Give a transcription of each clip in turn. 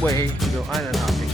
way to go island hopping.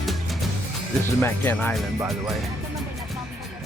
This is Mactan Island, by the way.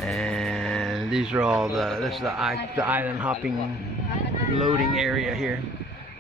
And these are all this is the island hopping loading area here.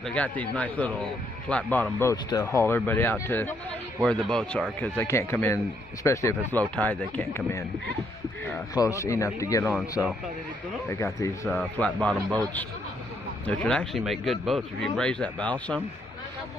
They got these nice little flat bottom boats to haul everybody out to where the boats are, because they can't come in, especially if it's low tide, they can't come in close enough to get on. So they got these flat bottom boats, which would actually make good boats if you raise that bow some.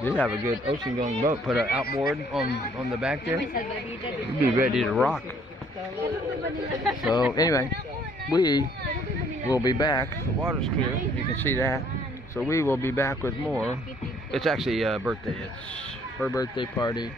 You'd have a good ocean going boat. Put an outboard on the back there, you'd be ready to rock. So anyway, we will be back. The water's clear, you can see that. So we will be back with more. It's actually a birthday. It's her birthday party,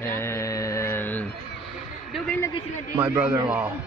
and my brother-in-law.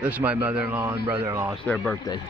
This is my mother-in-law and brother-in-law. It's their birthday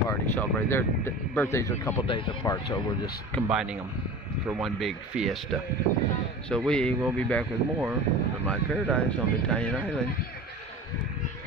party celebrate. Their birthdays are a couple days apart, so we're just combining them for one big fiesta. So we will be back with more of My Paradise on Bantayan Island.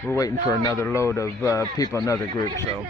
We're waiting for another load of people, another group. So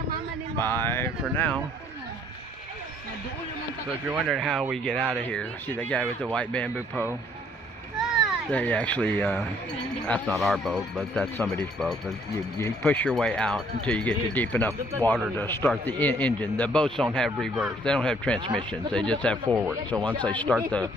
bye for now. So if you're wondering how we get out of here, see that guy with the white bamboo pole? They actually, that's not our boat, but that's somebody's boat. But you push your way out until you get to deep enough water to start the engine. The boats don't have reverse. They don't have transmissions. They just have forward. So once they start the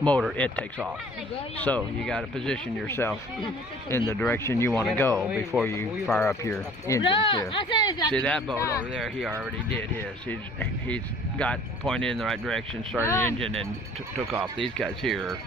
motor, it takes off. So you got to position yourself in the direction you want to go before you fire up your engine too. See that boat over there? He already did his. He's got pointed in the right direction, started the engine, and took off. These guys here are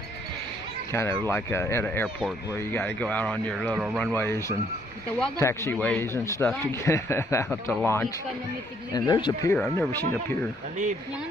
kind of like at an airport where you got to go out on your little runways and taxiways and stuff to get out to launch. And there's a pier. I've never seen a pier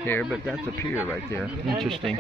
here, but that's a pier right there. Interesting.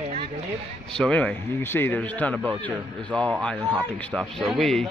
So anyway, you can see there's a ton of boats here. It's all island hopping stuff. So we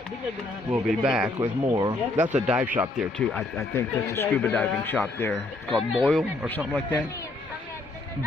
will be back with more. That's a dive shop there too. I think that's a scuba diving shop there. It's called Boyle or something like that.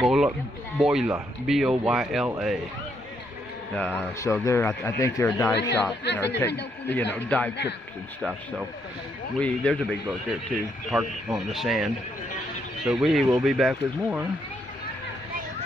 Boyla, B-O-Y-L-A. So they're, I think they're a dive shop, or take, dive trips and stuff. So there's a big boat there too, parked on the sand. So we will be back with more.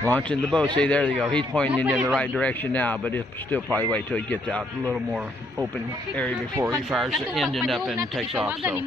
Launching the boat. See, there you go. He's pointing in the right direction now, but he'll still probably wait till he gets out a little more open area before he fires the engine up and takes off. So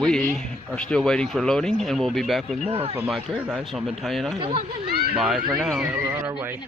we are still waiting for loading, and we'll be back with more from My Paradise on Bantayan Island. Bye for now. We're on our way.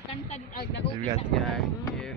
We got the guy here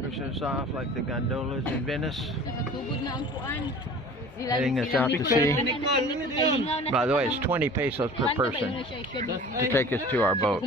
pushing us off like the gondolas in Venice, heading us out to sea. By the way, it's 20 pesos per person to take us to our boat,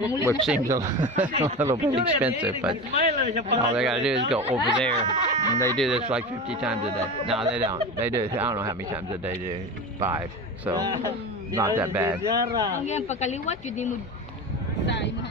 which seems a little bit expensive, but all they got to do is go over there, and they do this like 50 times a day. No, they don't. They do, I don't know how many times a day they do, 5, so not that bad.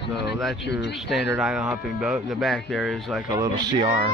So that's your standard island hopping boat. The back there is like a little CR.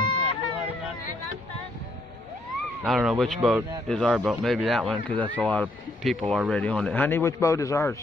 I don't know which boat is our boat. Maybe that one, because that's a lot of people already on it. Honey, which boat is ours?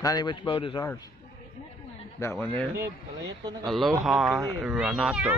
Honey, which boat is ours? That one there? Aloha Renato.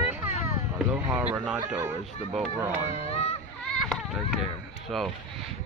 Aloha Renato is the boat we're on. Right there. So,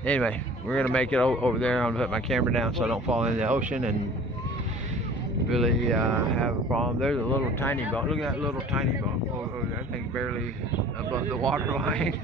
anyway, we're going to make it over there. I'm going to put my camera down so I don't fall in the ocean and really have a problem. There's a little tiny boat. Look at that little tiny boat over there. I think barely above the water line.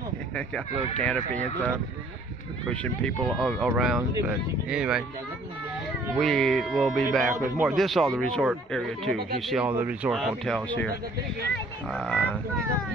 Got a little canopy and stuff, pushing people around. But anyway, we will be back with more. This is all the resort area too. You see all the resort hotels here.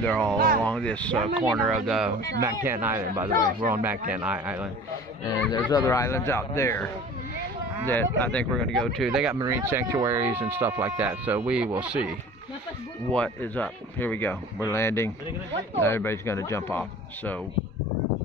They're all along this corner of the Mactan Island, by the way. We're on Mactan Island. And there's other islands out there that I think we're going to go to. They got marine sanctuaries and stuff like that, so we will see what is up. Here we go. We're landing. Now everybody's going to jump off. So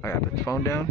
I got to put the phone down,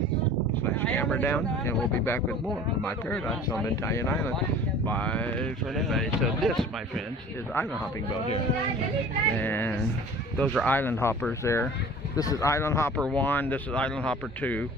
slash camera down, and we'll be back with more of My Paradise on Bantayan Island. Bye for everybody. So this, my friends, is island hopping boat here. And those are island hoppers there. This is island hopper 1. This is island hopper 2.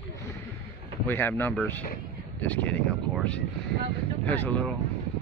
We have numbers. Just kidding, of course. There's a little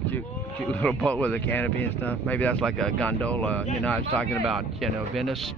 cute little boat with a canopy and stuff. Maybe that's like a gondola. I was talking about, Venice,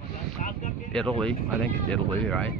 Italy. I think it's Italy, right?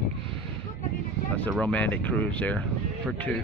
That's a romantic cruise there for 2.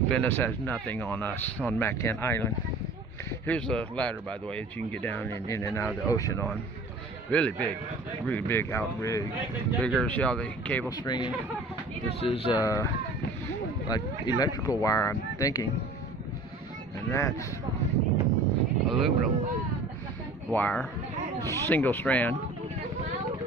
Venice has nothing on us on Mactan Island. Here's a ladder, by the way, that you can get down in and out of the ocean on. Really big out rig. Bigger, see all the cable stringing? This is like electrical wire, I'm thinking. And that's aluminum wire, single strand.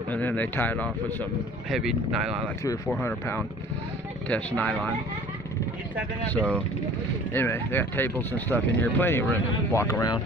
And then they tie it off with some heavy nylon, like 300 or 400 pound test nylon. So anyway, they got tables and stuff in here, plenty of room to walk around.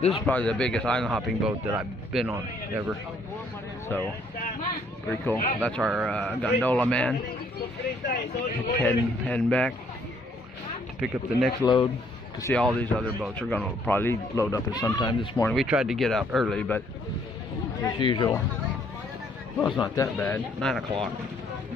This is probably the biggest island hopping boat that I've been on ever. So pretty cool. That's our gondola man heading back to pick up the next load. To see all these other boats are gonna probably load up at some time this morning. We tried to get out early, but as usual, well, it's not that bad. 9 o'clock.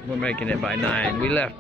We're making it by 9. We left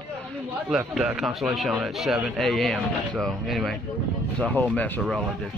Constellation on at 7 a.m. So anyway, it's a whole mess of relatives.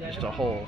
Just a whole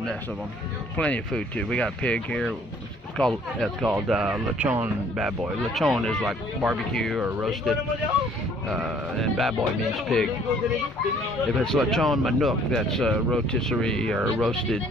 mess of them. Plenty of food too. We got a pig here. It's called lechon bad boy. Lechon is like barbecue or roasted, and bad boy means pig. If it's lechon manok, that's rotisserie or roasted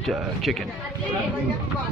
chicken.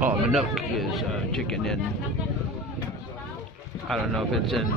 Oh, manok is chicken in, I don't know if it's in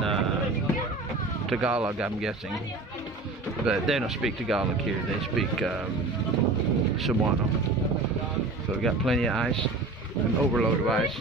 Tagalog, I'm guessing. But they don't speak Tagalog here. They speak Cebuano. So we got plenty of ice, an overload of ice.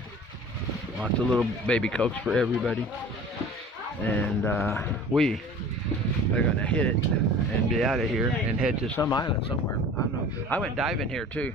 Lots of little baby Cokes for everybody. And we are going to hit it and be out of here and head to some island somewhere. I don't know. I went diving here too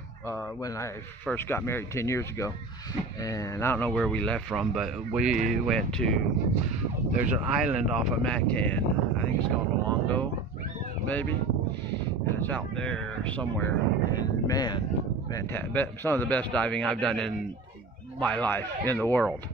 when I first got married 10 years ago. And I don't know where we left from, but we went to, there's an island off of Mactan. I think it's called Malongo, maybe. And it's out there somewhere. And man, fantastic. Some of the best diving I've done in my life in the world.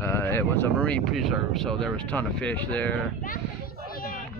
It was a marine preserve, so there was a ton of fish there.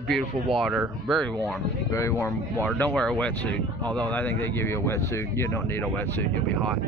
Beautiful water, very warm water. Don't wear a wetsuit, although I think they give you a wetsuit. You don't need a wetsuit, you'll be hot.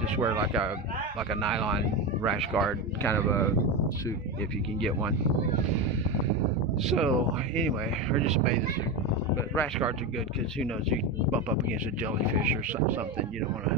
Just wear like a nylon rash guard kind of a suit if you can get one. So anyway, or just a bathing suit. But rash guards are good because who knows, you bump up against a jellyfish or something, you don't want to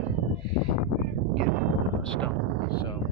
get stung. So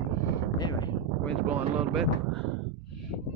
anyway, wind's blowing a little bit.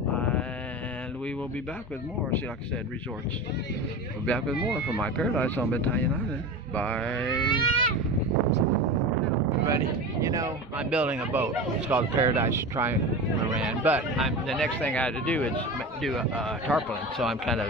And we will be back with more. See, like I said, resorts. We'll be back with more from my paradise on Bantayan Island. Bye. Everybody, you know, I'm building a boat. It's called the Paradise Trimaran. But the next thing I had to do is do a tarpaulin. So I'm kind of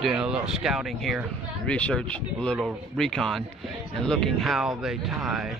doing a little scouting here, research, a little recon, and looking how they tie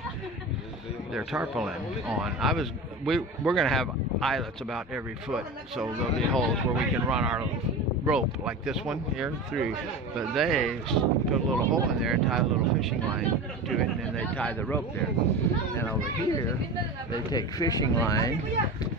their tarpaulin on. We're going to have eyelets about every foot, so there'll be holes where we can run our rope like this one here through, but they put a little hole in there and tie a little fishing line to it, and then they tie the rope there. And over here they take fishing line,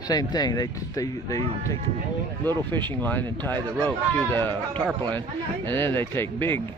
same thing, they take a little fishing line and tie the rope to the tarpaulin, and then they take big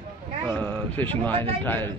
fishing line and tie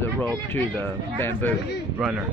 the rope to the bamboo runner.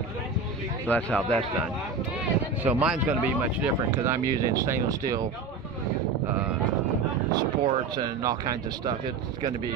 So that's how that's done. So mine's going to be much different because I'm using stainless steel supports and all kinds of stuff. It's going to be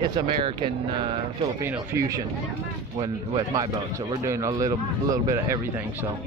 it's American Filipino fusion with my boat. So we're doing a little bit of everything. So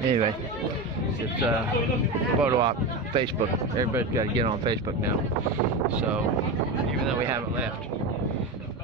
anyway, it's photo op Facebook. Everybody's got to get on Facebook now. So even though we haven't left,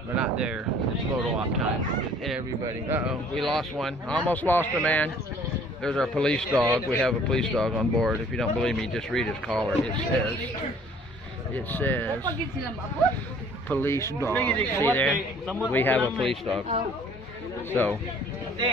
we're not there. It's photo op time. Everybody. Uh-oh, we lost one. Almost lost a man. There's our police dog. We have a police dog on board. If you don't believe me, just read his collar. It says police dog. See there? We have a police dog. So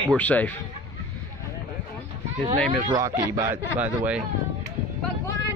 we're safe. His name is Rocky, by the way.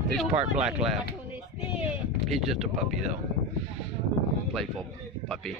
He's part black lab. He's just a puppy though. Playful puppy.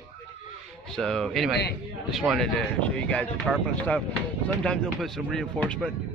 So anyway, just wanted to show you guys the tarpaulin stuff. Sometimes they'll put some reinforcement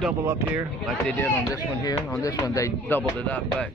double up here like they did on this one here. On this one they doubled it up, but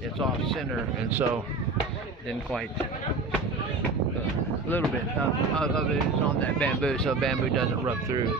it's off center, and so didn't quite, a little bit of it is on that bamboo, so bamboo doesn't rub through.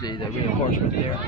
See the reinforcement there,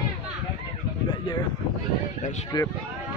right there, that strip.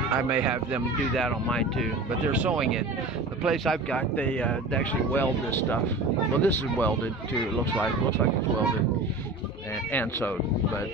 I may have them do that on mine too, but they're sewing it. The place I've got, they actually weld this stuff. Well, this is welded too. It looks like it's welded and sewed, but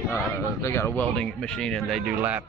they got a welding machine and they do lap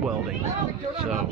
welding. So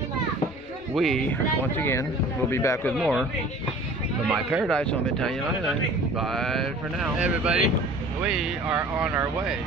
we once again will be back with more of my paradise on Bantayan Island. Bye for now, everybody. We are on our way.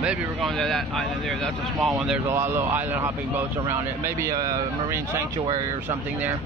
Maybe we're going to that island there. That's a small one. There's a lot of little island hopping boats around it. Maybe a marine sanctuary or something there.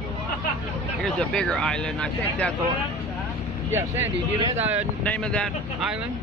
Here's a bigger island. I think that's a... Yeah, Sandy, do you know the name of that island?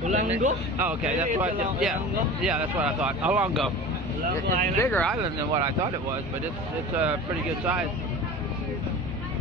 Olango? Oh, okay, that's what... Yeah, that's what I thought. Olango. It's a bigger island than what I thought it was, but it's a pretty good size.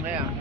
Yeah.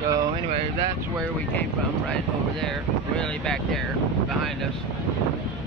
So anyway, that's where we came from, right over there, really back there behind us.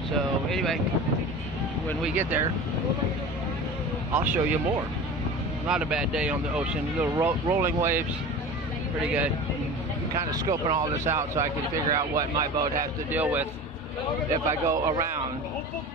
So anyway, when we get there, I'll show you more. Not a bad day on the ocean, little rolling waves, pretty good. I'm kind of scoping all this out so I can figure out what my boat has to deal with if I go around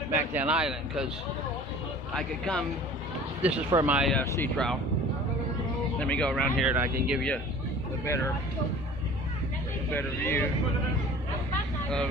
Mactan Island, because I could come, this is for my sea trial. Let me go around here and I can give you a better view of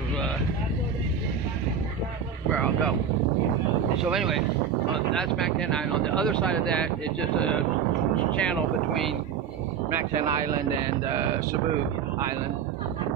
where I'll go. So anyway, that's Mactan Island. On the other side of that is just a channel between Mactan Island and Cebu Island,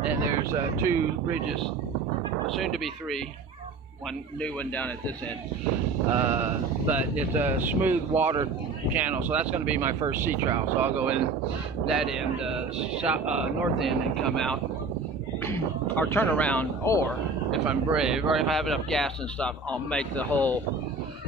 and there's 2 bridges, soon to be 3. One new one down at this end, but it's a smooth water channel, so that's going to be my first sea trial. So I'll go in that end, north end, and come out, or turn around, or if I'm brave, or if I have enough gas and stuff, I'll make the whole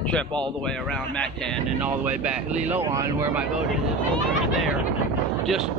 trip all the way around Mactan and all the way back Liloan, where my boat is over there, just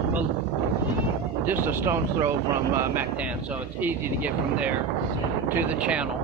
a stone's throw from Mactan, so it's easy to get from there to the channel.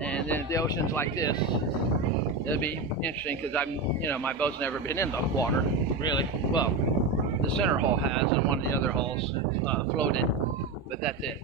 And then if the ocean's like this, it'll be interesting because my boat's never been in the water, really. Well, the center hull has, and one of the other hulls floated, but that's it.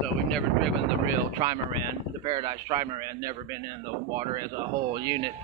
So we've never driven the real trimaran, the Paradise trimaran, never been in the water as a whole unit.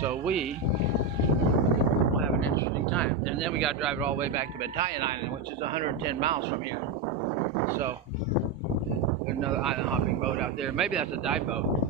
So we will have an interesting time. And then we got to drive it all the way back to Bantayan Island, which is 110 miles from here. So another island hopping boat out there. Maybe that's a dive boat.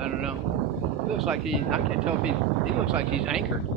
I don't know. It looks like I can't tell if he looks like he's anchored.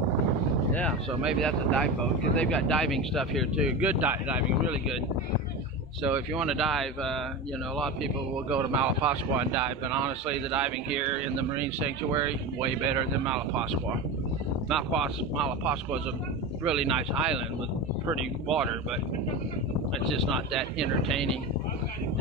Yeah, so maybe that's a dive boat, because they've got diving stuff here too. Good diving, really good. So if you want to dive, a lot of people will go to Malapascua and dive, but honestly, the diving here in the marine sanctuary, way better than Malapascua. Malapascua is a really nice island with pretty water, but it's just not that entertaining.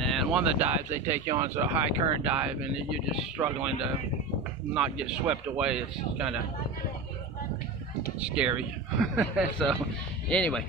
And one of the dives they take you on is a high current dive, and you're just struggling to not get swept away. It's kind of scary. So anyway,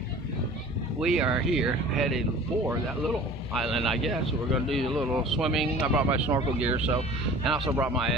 we are here headed for that little island, I guess. We're going to do a little swimming. I brought my snorkel gear, and I also brought my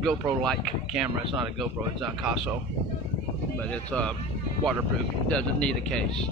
GoPro-like camera. It's not a GoPro, it's an Akaso, but it's waterproof. It doesn't need a case,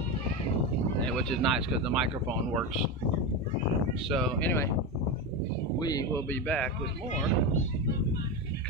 which is nice because the microphone works. So anyway, we will be back with more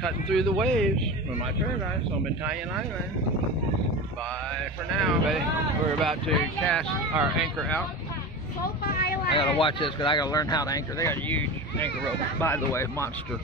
cutting through the waves from my paradise on Bantayan Island. Bye for now, buddy. We're about to cast our anchor out. I gotta watch this because I gotta learn how to anchor. They got a huge anchor rope, by the way, monster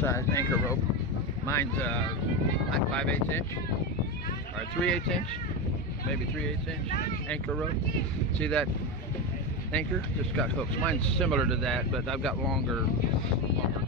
size anchor rope. Mine's like 5/8 inch or 3/8 inch, maybe 3/8 inch anchor rope. See that anchor? Just got hooks. Mine's similar to that, but I've got longer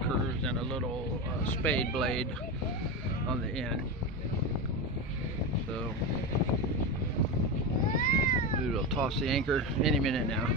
curves and a little spade blade on the end. So we'll toss the anchor any minute now.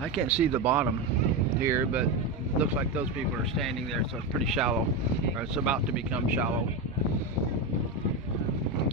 I can't see the bottom here, but it looks like those people are standing there, so it's pretty shallow, or it's about to become shallow.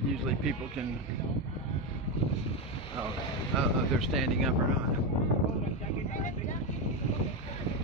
Usually people can, I don't know if they're standing up or not.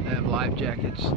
They have life jackets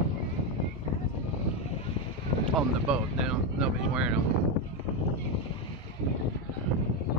on the boat. Nobody's wearing them.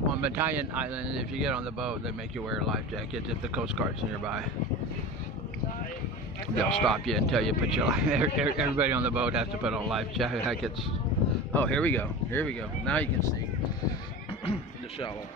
On Bantayan Island, if you get on the boat, they make you wear a life jacket if the Coast Guard's nearby. they'll stop you and tell you put your life. Everybody on the boat has to put on life jackets. Oh, here we go. Here we go. Now you can see the shallow.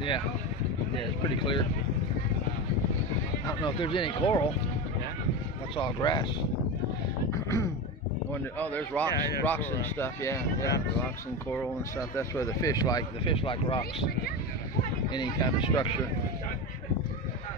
Yeah, it's pretty clear. I don't know if there's any coral. That's all grass. Oh, there's rocks, rocks and stuff. Yeah, rocks and coral and stuff. That's where the fish like rocks. Any kind of structure.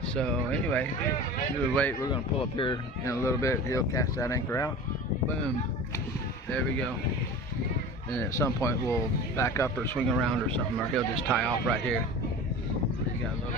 So anyway, we're gonna pull up here in a little bit. He'll cast that anchor out. Boom. There we go. And at some point we'll back up or swing around or something, or he'll just tie off right here. You got a little.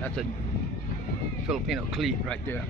That's a Filipino cleat right there.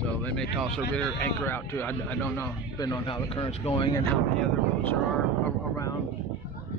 So they may toss a rear anchor out too. I don't know, depending on how the current's going and how many other boats there are around.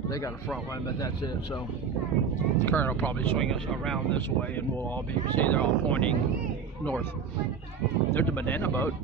They got a front one, but that's it. So the current will probably swing us around this way, and we'll all see they're all pointing north. There's a banana boat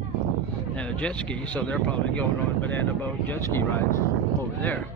and a jet ski, so they're probably going on banana boat jet ski rides over there.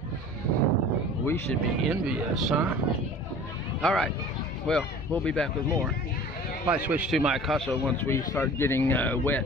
We should be envious, huh? All right. Well, we'll be back with more. Probably switch to my Akaso once we start getting wet.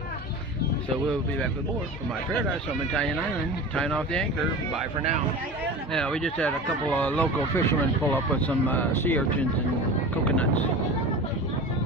So we'll be back with more from my paradise on Bantayan Island, tying off the anchor. Bye for now. Yeah, we just had a couple of local fishermen pull up with some sea urchins and coconuts.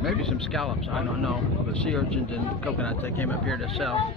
Maybe some scallops, I don't know. But sea urchins and coconuts, they came up here to sell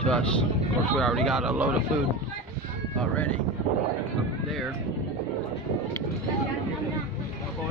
to us. Of course, we already got a load of food already up there.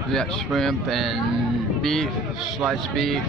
We got shrimp and beef, sliced beef,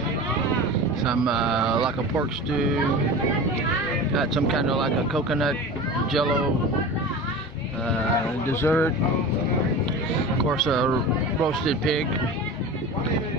some like a pork stew, got some kind of like a coconut jello dessert, of course a roasted pig,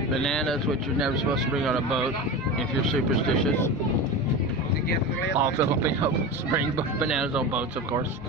bananas, which you're never supposed to bring on a boat if you're superstitious. All Filipinos bring bananas on boats, of course.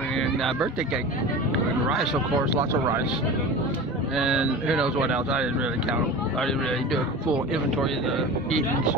And birthday cake and rice, of course, lots of rice, and who knows what else. I didn't really count. I didn't really do a full inventory of the eatings,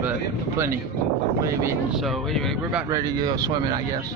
but plenty of eating. So anyway, we're about ready to go swimming, I guess.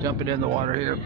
Jumping in the water here.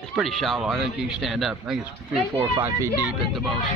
It's pretty shallow. I think you can stand up. I think it's 3, 4, or 5 feet deep at the most.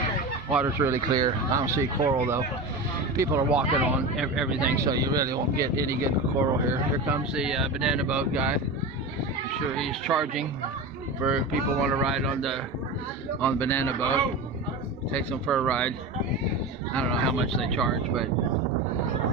Water's really clear. I don't see coral though. People are walking on everything, so you really won't get any good coral here. Here comes the banana boat guy. I'm sure he's charging for people who want to ride on the banana boat. Takes them for a ride. I don't know how much they charge, but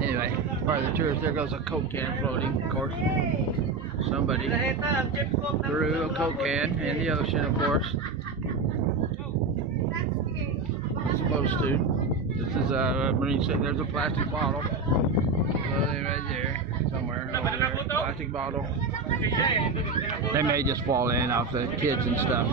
anyway, part of the tour. There goes a Coke can floating, of course. Somebody threw a Coke can in the ocean, of course. Supposed to. This is a marine set. There's a plastic bottle. Floating right there, somewhere over there. Plastic bottle. They may just fall in off the kids and stuff.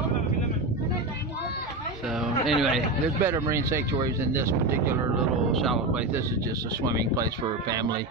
So anyway, there's better marine sanctuaries than this particular little shallow place. This is just a swimming place for family,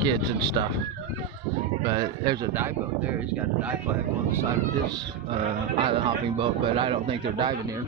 kids and stuff. But there's a dive boat there. He's got a dive flag on the side of his island hopping boat, but I don't think they're diving here.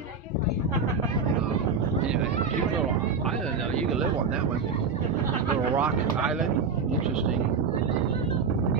Anyway, cute little island though. You can live on that one. Little rock island. Interesting.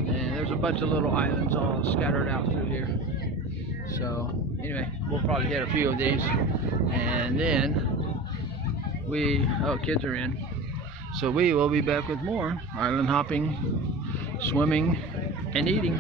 And there's a bunch of little islands all scattered out through here. So anyway, we'll probably hit a few of these, and then kids are in. So we will be back with more island hopping, swimming, and eating.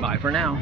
Bye for now.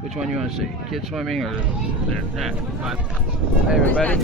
Which one you want to see? Kids swimming or that? Bye. Hey everybody.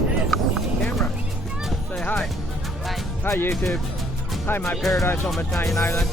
Camera. Say hi. Hi. Hi YouTube. Hi my paradise on Mactan Island.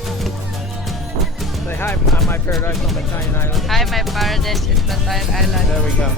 Say hi on my paradise on Bantayan Island. Hi, my paradise in Bantayan Island. There we go.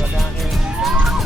Go down here.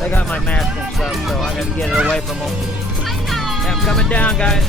They got my mask and stuff, so I got to get it away from them. Yeah, I'm coming down, guys.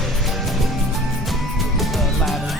Ladder.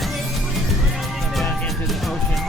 Down into the ocean.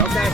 Okay.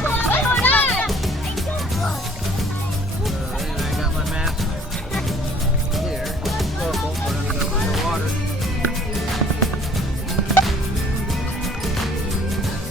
Anyway, I got my mask here. Snorkel, we're going to go underwater.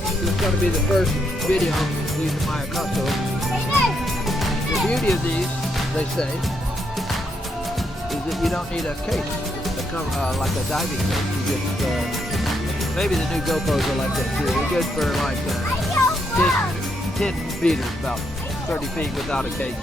This is going to be the first video using my Akaso. The beauty of these, they say, is that you don't need a case to cover, like a diving case. You just Maybe the new GoPros are like that too. They're good for like 10 feet, about 30 feet without a case.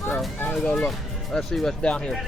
So I'm gonna go look. Let's see what's down here.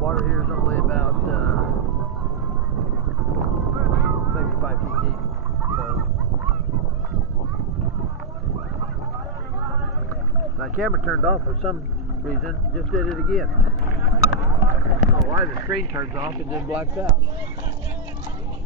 Water here is only about maybe 5 feet deep. So my camera turned off for some reason. Just did it again. I don't know why the screen turns off and then blacks out. I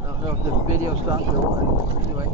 don't know if the video stops or what. Anyway,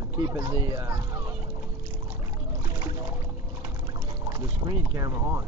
I'm keeping the screen camera on.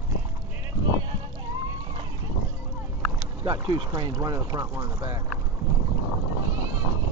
It's got two screens, one in the front, one in the back.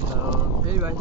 So anyway,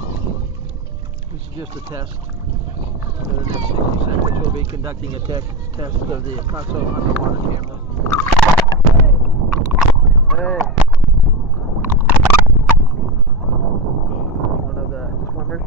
this is just a test. For the next 60 seconds we'll be conducting a test of the Akaso underwater camera. Hey! One of the swimmers.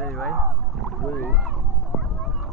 Anyway,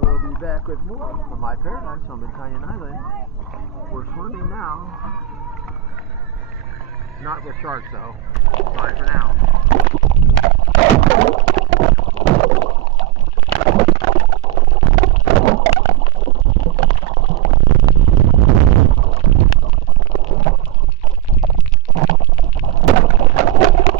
we'll be back with more from my paradise on Bantayan Island. We're swimming now. Not with sharks though. Bye for now.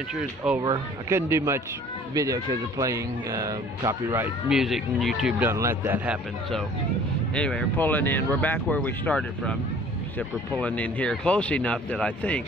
adventure is over. I couldn't do much video because of playing copyright music, and YouTube doesn't let that happen. So anyway, we're pulling in. We're back where we started from, except we're pulling in here close enough that I think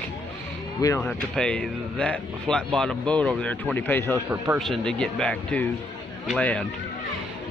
we don't have to pay that flat bottom boat over there 20 pesos per person to get back to land.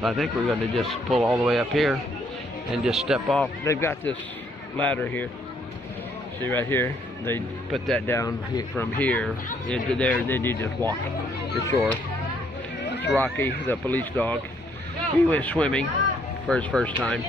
I think we're going to just pull all the way up here and just step off. They've got this ladder here. See right here? They put that down from here into there, and then you just walk the shore. It's Rocky, the police dog. He went swimming for his first time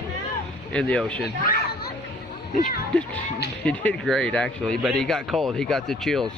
in the ocean. He did great, actually, but he got cold. He got the chills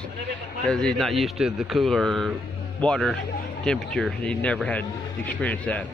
because he's not used to the cooler water temperature. He never had experienced that.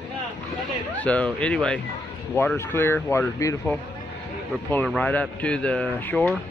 So anyway, water's clear, water's beautiful. We're pulling right up to the shore.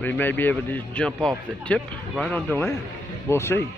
We may be able to just jump off the tip right onto land. We'll see.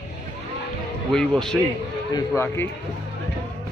We will see. Here's Rocky,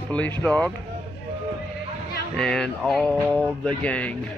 police dog, and all the gang.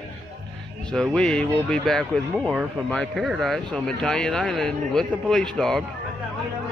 So we will be back with more from my paradise on Bantayan Island with the police dog,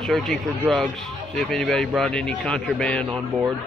searching for drugs, see if anybody brought any contraband on board.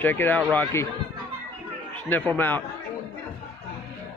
Check it out, Rocky. Sniff them out.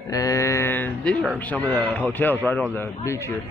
And these are some of the hotels right on the beach here.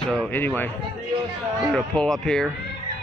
So anyway, we're gonna pull up here.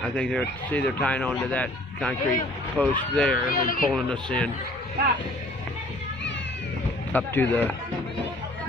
I think they're tying onto that concrete post there and pulling us in up to the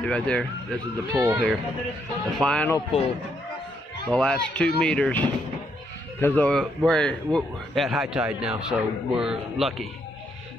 right there. This is the pull here, the final pull, the last 2 meters, because we're at high tide now, so we're lucky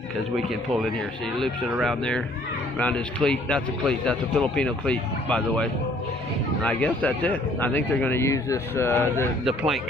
because we can pull in here. See, he loops it around there, around his cleat. That's a cleat. That's a Filipino cleat, by the way. And I guess that's it. I think they're going to use this the plank.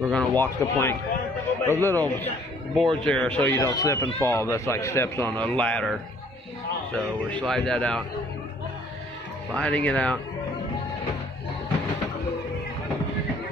We're going to walk the plank. Those little boards there so you don't slip and fall. That's like steps on a ladder. So we'll slide that out. Sliding it out.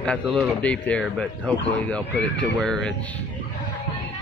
That's a little deep there, but hopefully they'll put it to where it's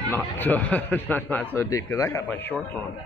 not so deep, because I got my shorts on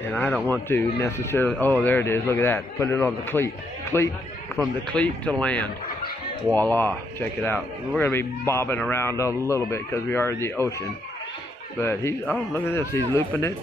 and I don't want to necessarily. Oh, there it is. Look at that. Put it on the cleat. From the cleat to land. Voila. Check it out. We're going to be bobbing around a little bit because we are in the ocean. But oh, look at this. He's looping it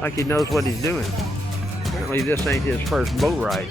like he knows what he's doing. Apparently this ain't his first boat ride.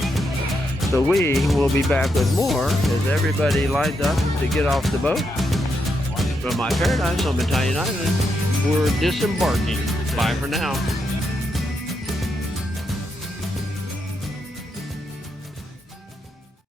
So we will be back with more as everybody lines up to get off the boat. From my paradise on Mactan Island, we're disembarking. Bye for now.